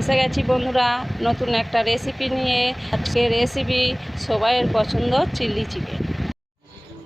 এসে গেছি বন্ধুরা নতুন একটা রেসিপি নিয়ে। আজকে রেসিপি সবাইয়ের পছন্দ চিলি চিকেন।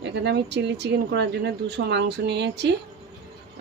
এখানে আমি চিলি চিকেন করার জন্য 200 মাংস নিয়েছি।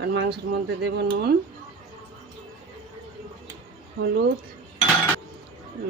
আর মাংসের মধ্যে দেব নুন, হলুদ,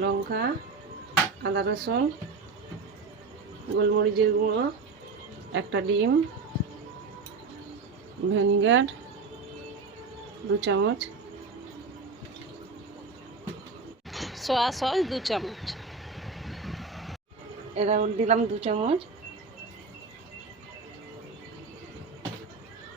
লঙ্কা, আদা রসুন, গোলমরিচের গুঁড়ো, একটা ডিম, ভিনেগার 2 চামচ, সয়া সস 2 চামচ, এরা দিলাম 2 চামচ,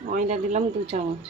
ময়দা দিলাম 2 চামচ,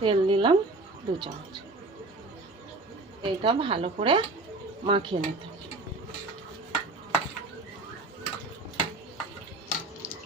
তেল দিলাম 2 চামচ। এটা ভালো করে মাখিয়ে নিতে হবে।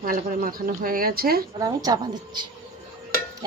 ভালো করে মাখানো হয়ে গেছে, এবার আমি চাপা দিচ্ছি,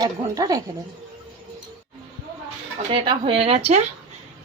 1 ঘন্টা রেখে দেব। এটা হয়ে গেছে,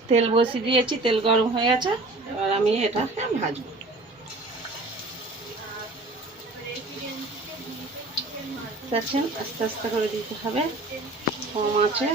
তেল বসিয়ে দিয়েছি, তেল গরম হয়ে গেছে। এবার আমি এটাকে ভাজবো। দেখছেন আস্তে আস্তে করে দিতে হবে, কম আছে।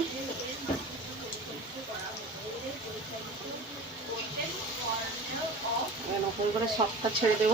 নকল করে সবটা ছেড়ে দেব।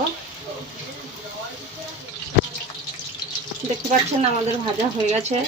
দেখতে পাচ্ছেন আমাদের ভাজা হয়ে গেছে।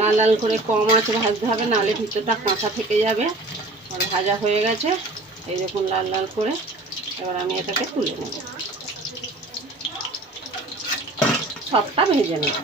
লাল লাল করে কম আছে ভাজতে হবে, নাহলে ভিতরটা কাঁচা থেকে যাবে। আর ভাজা হয়ে গেছে, এই দেখুন লাল লাল করে। এবার আমি এটাকে তুলে নেব, সবটা ভেজে নেব।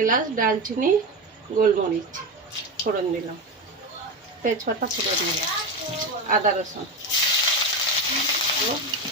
এলাচ, দারচিনি, গোলমরিচ ফোড়ন দিলাম, তেজপাতা ফোড়ন দিলাম, আদা রসুন,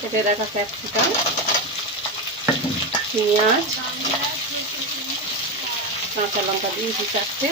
কেটে রাখা ক্যাপসিকাম, পেঁয়াজ, কাঁচা লঙ্কা দিয়েছি 4টে।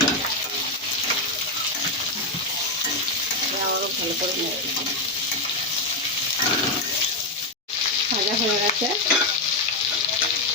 আবারও ভালো করে নেড়ে ভাজা হয়ে গেছে।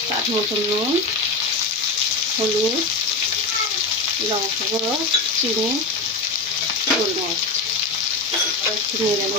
স্বাদ মতো নুন, হলুদ, লঙ্কা গুঁড়ো, চিনি, গোলমরিচ একটু নেড়ে নেব।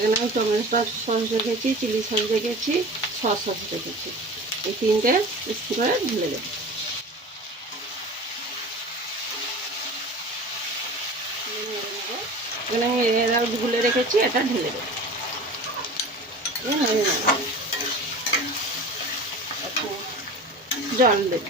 এখানে আমি টমেটো সস রেখেছি, চিলি সস রেখেছি, সস রেখেছি। এই 3টে মিক্সি করে ঢেলে দেব। এখানে আমি এরা গুলে রেখেছি, এটা ঢেলে দেব। জল দেব।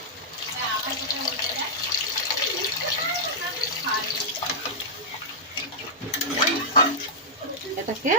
এটাকে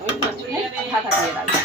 আমি 5 মিনিট ঢাকা দিয়ে রাখবো।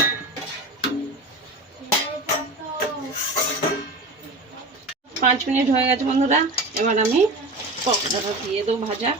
5 মিনিট হয়ে গেছে বন্ধুরা। এবার আমি পকোড়াটা দিয়ে দেবো ভাজা।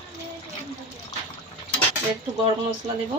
একটু গরম মশলা দেব,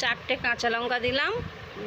4টে কাঁচা লঙ্কা দিলাম,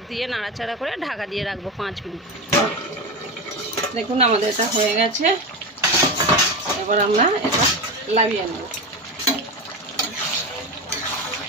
দিয়ে নাড়াচাড়া করে ঢাকা দিয়ে রাখবো 5 মিনিট। দেখুন আমাদের এটা হয়ে গেছে। এবার আমরা এটা লাভিয়ে নেব।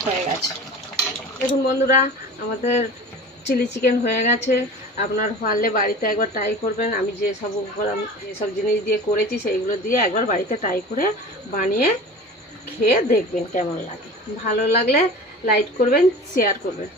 হয়ে গেছে দেখুন বন্ধুরা, আমাদের চিলি চিকেন হয়ে গেছে। আপনার পারলে বাড়িতে একবার ট্রাই করবেন। আমি যেসব জিনিস দিয়ে করেছি সেইগুলো দিয়ে একবার বাড়িতে ট্রাই করে বানিয়ে খেয়ে দেখবেন কেমন লাগে। ভালো লাগলে লাইক করবেন, শেয়ার করবেন।